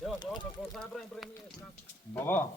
Yavaş yavaş korsa İbrahim Eskan. Baba.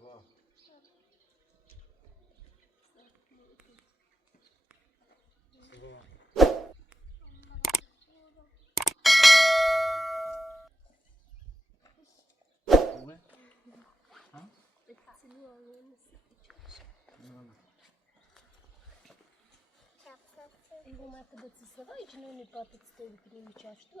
Его мать бы цесовала, и чего не платит стоит перемечать, что?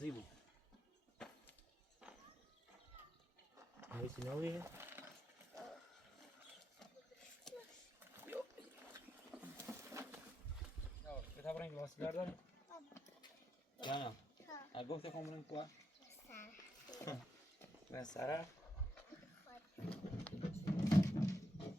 Зибу. А если новые? بتابرین واسه داری؟ جانم. گفت کامرون کو؟ من سارا.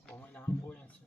ما اینا هم بودن سن.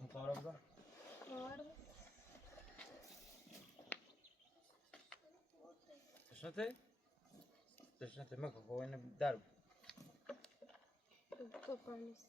مطالعه بذار. تشنته؟ تشنته مکو هو اینو درب. Попались.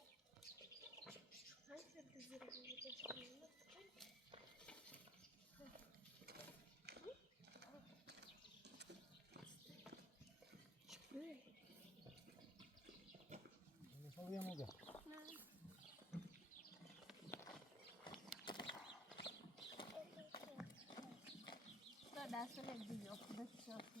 That's what I do. That's something.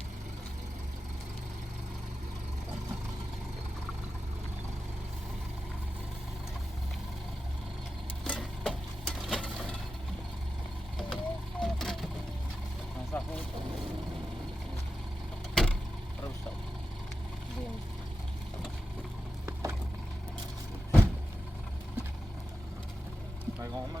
Vai goma.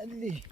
اللي به.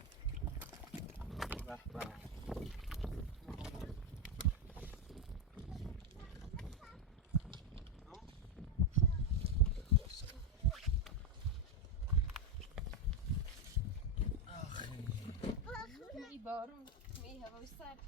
بارون می هوا سرد.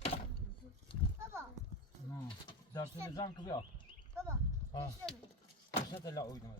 بابا درس نظام که بیا بابا آه. شنو شد لا اویدم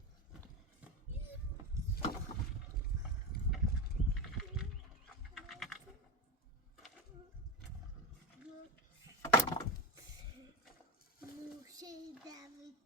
موشی دوید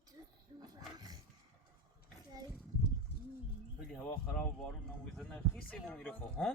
خیلی هوا خراب و بارون نمویزه نه خیسی بون میره خو ها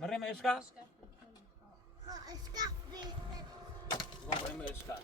مریم اشکا ها اشکاف بیتر مریم اشکا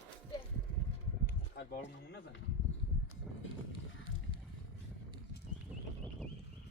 خیلی بارون نمون نزن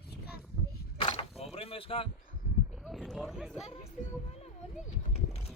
اشکاف بیتر مریم اشکا بارون نزن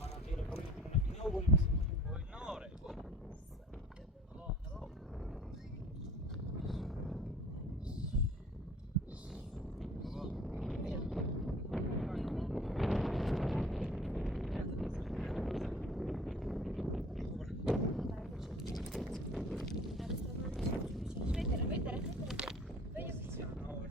من خیلی بارون نمونه بول ناره بابا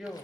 Yo.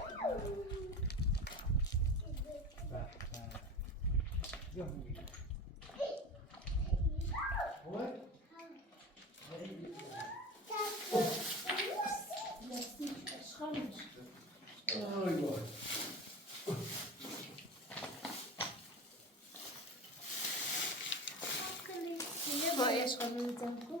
بايش قبل تنكو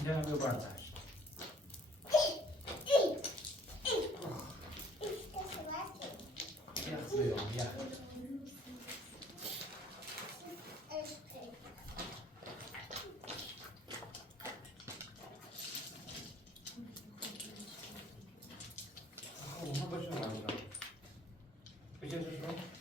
Jangan berbatas. Ya, belum ya. Oh, apa sih orang? Bisa sesuatu?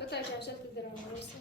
قطع شاشات الدراما وصل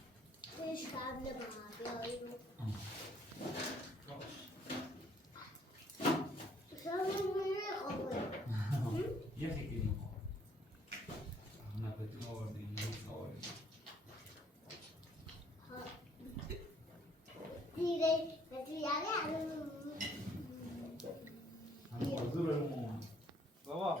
بابا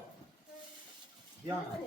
دیانا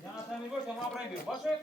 دیانا سمی باشه ما برای بیم باشه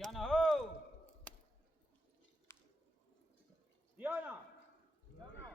دیانا هو دیانا دیانا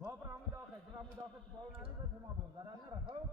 بابا همون داخل همون داخل باو نریزه ما بون ضرر نره خب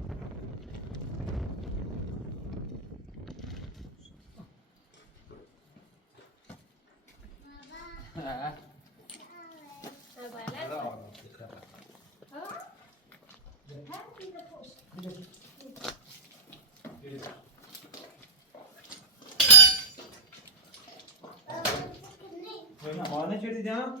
Söyle, ağına çevirdi ya.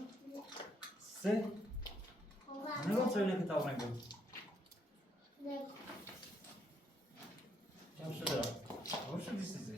Se. Ne var söyle kitabına gel. Tam şurada. Hoş geldin size.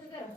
Ne kadar.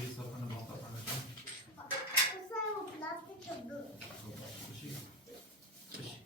Bir sokağına bak kapana. Kuşi. Kuşi.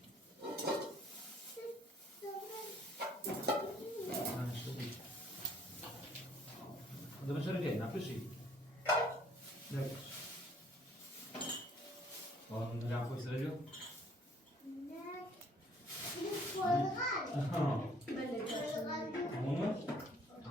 Hani şu değil. Adamı şöyle gel, ne yapıyorsun? Ne? Oğlum ne yapıyorsun sıracı? Amun mu?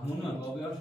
Amun mu? Ne yapıyor?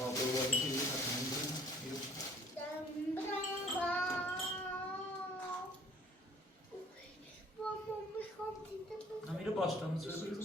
Oh, buat di sini Amir başlamış söylüyor.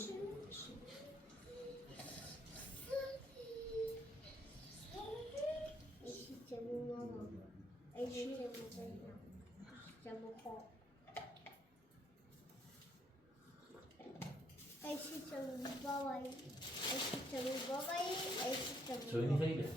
Söyle neydi?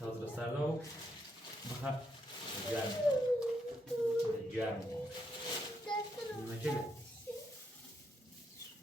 Hazır sarlo. Bakar. Gel. Gel. Ne çele?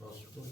Bas şu koy.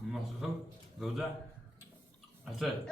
Nasıl? Doğru. Açı.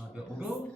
Abi ogo.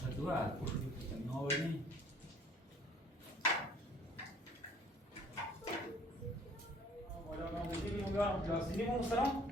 Satu lah, no ini. Orang di sini mau di sini mau serang?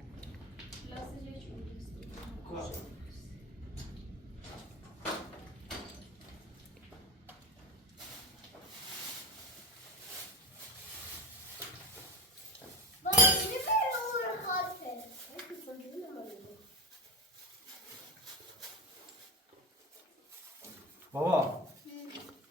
Baba.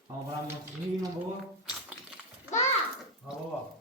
Kamu pernah mau sini minum baba? Baba.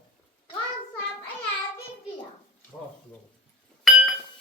Bos lo.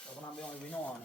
Kau pernah ambil minum?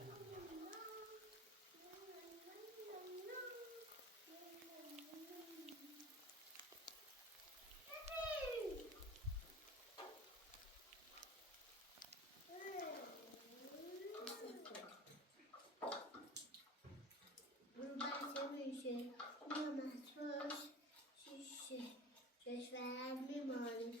کشورم میمانی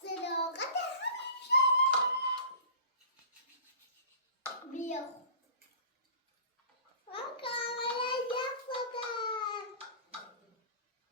صداقت همیشه بیا من کاملا یخ زدم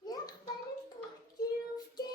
یخ برای پختی رفته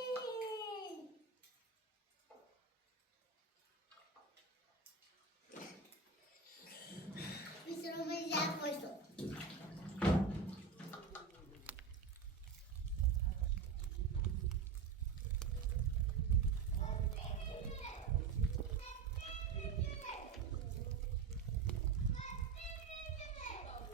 بیسرم یخ باشد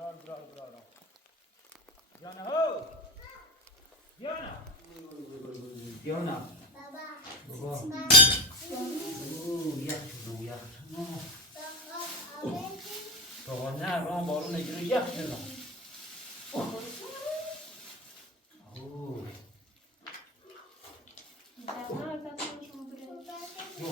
برار دیانا هو دیانا بابا یخ شدم یخ شدم بابا نه رام بارون نگیره یخ شدم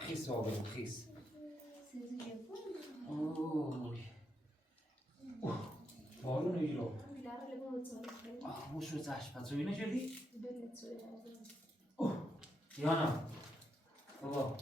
خیس آبیم خیس بارون نگیره موش رو زشت پس روی نشدی؟ دیانا بابا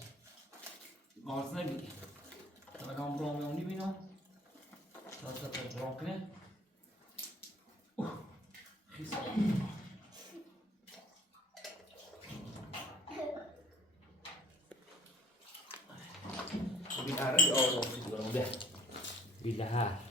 مارس نبینی الان برام اونی بینم تا برام کنه خیس بیلهر رو آب آفید برام ده بیلهر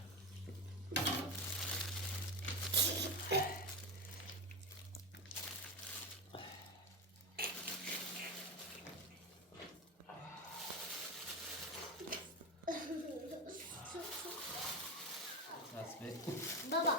بابا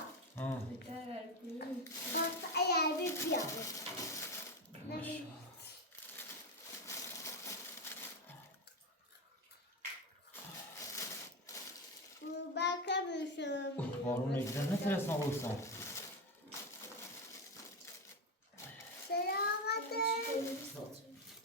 بس اگر بیام بکر میشم بارون نگیره نترسم بایستم سلامت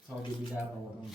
سالی بیلهر آوردم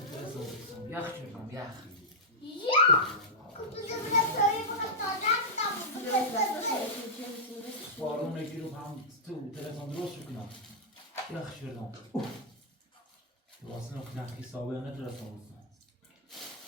نترسم بایستم یخ شدم یخ بارون نگیره هم تو تلفن درست کنم یخ شدم واسه نکنم حسابه نترسم بایستم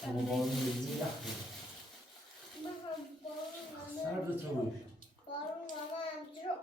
اما بارون نگیره یخ شدم سرد تو روش بارون ماما همجرو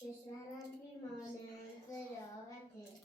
کشورم بیمانه صداقته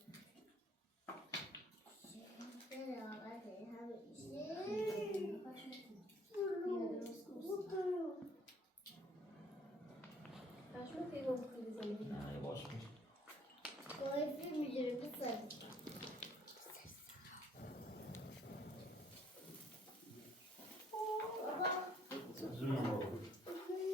نه یواش باش کافی میگیره بسر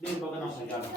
بیر باقی ناشا کردم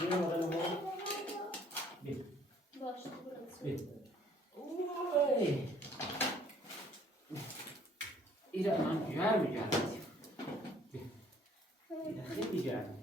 بیر باقی نمو بیر بیر ایره من گرم گردم ایره خیلی گرم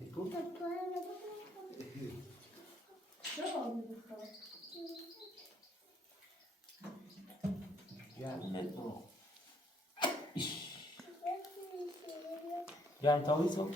گرم تاوی سو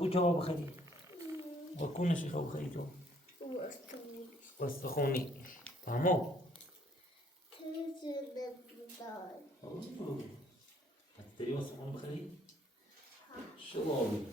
کجا بخری و کونش خو بخری تو استخونی تمام تری استخون بخری شو آبی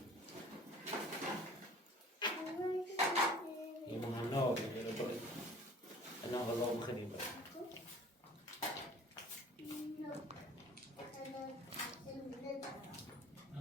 یه مهم نه آبی الان غذا بخری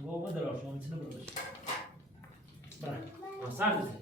بابا ما در آشنا میتونه برداشت برای سر بزن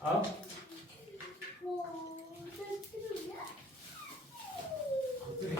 آب خطری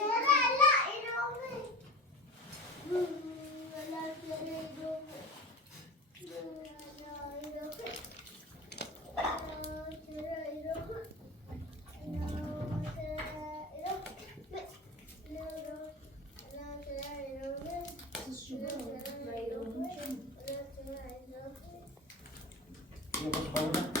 یه باش باوره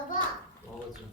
بابا بابا جون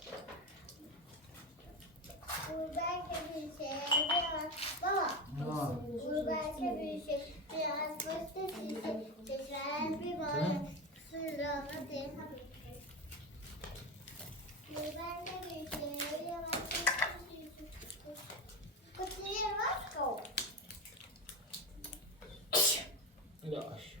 یاش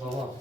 بابا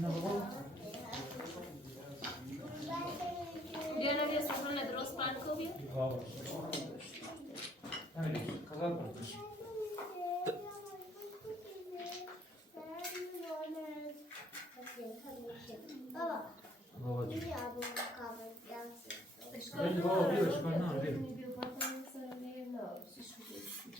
نه بابا بیا نبیا سفران درست پلان کو بیا بابا همین کار کن بابا جون بله بابا بیا اشکال نه بیا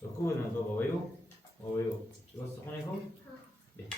سکون از بابا ویو ویو چیکار سخونی کن بیا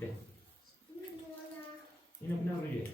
بیا اینو بنا رویه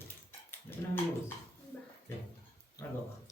بنا رویه بس بیا هذا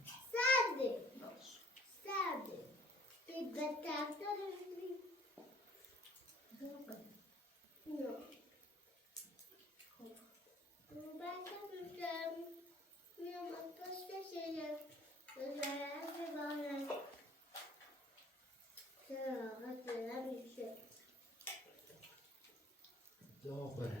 داخل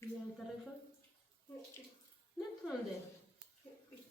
بیا طرف نتونده ستة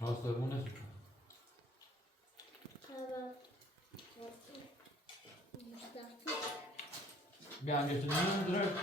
ها صابونه بیا انجام تو درک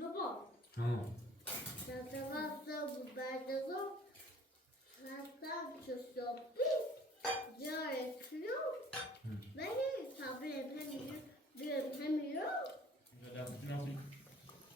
بابا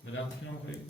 بدم کنم خوری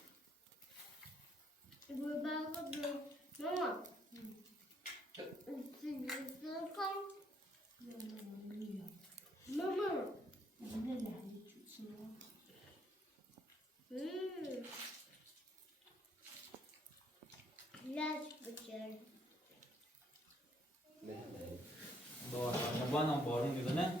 بانم بارون میدونه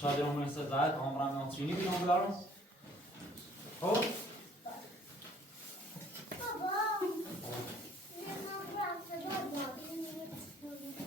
شاید رو میرسه زد عمرم ناترینی بیام بیارم خب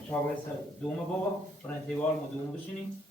شاید سر دوم بابا برای انتیوال ما دوم بشینیم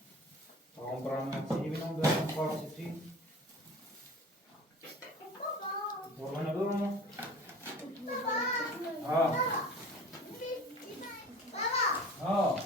Compramos assim, não dá um forte assim. Por não dá não. Ah. Ah.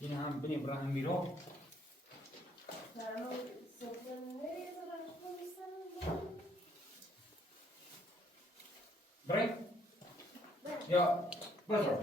Yine hem beni Ibrahim Miro. Bring. Ja, wat is er?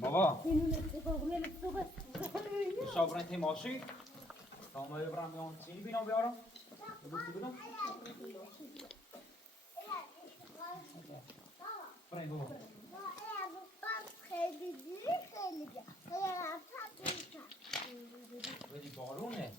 Baba, صابرین تیماشی تمام ابراهیم میان چی بینم بیارم بوستی بدم برای بابا ولی بالونه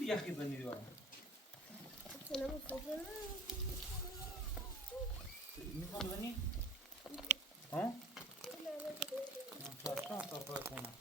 یخی بندی دارم میخوام بزنی؟ ها؟ چرا صافه کنم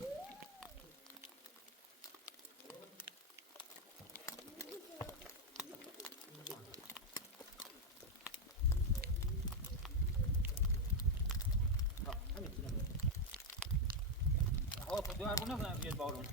دو هر بونه کنم بیاد بالون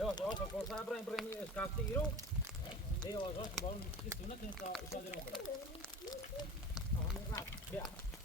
Ja, zo, voor Sabra breng je een kaartje hier op. Nee, was ook gewoon iets doen, dan zou er ook. Ja,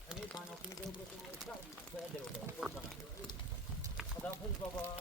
en ik ga nog niet doen, dat is ook. Dat is baba.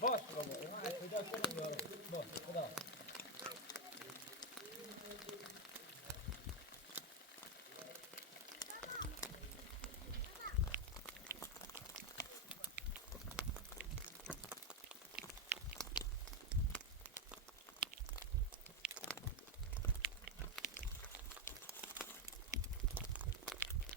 Boş baba, ona eskiden söylemiyorum. Boş, bu da.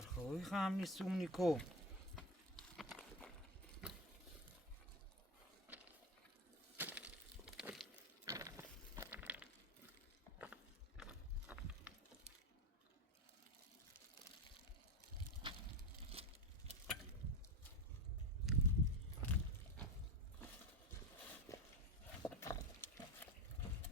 Erchooi gaan niet zo Nico.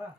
آره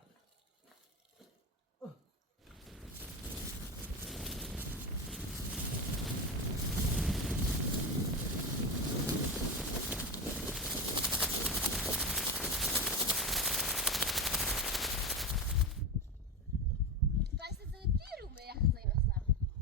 Vai să se ce lume ia să-i lăsa.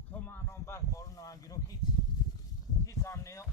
تو معنام بر بارون من بیرون هیچ هم نیو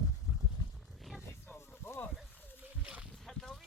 هیچ سالو بابا حتاوی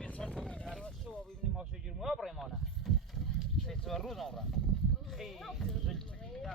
بسیار تو میدهر و شو ببینیم ماشه جرمو یا برای مانه سه روز آن را خیلی زلچه دیده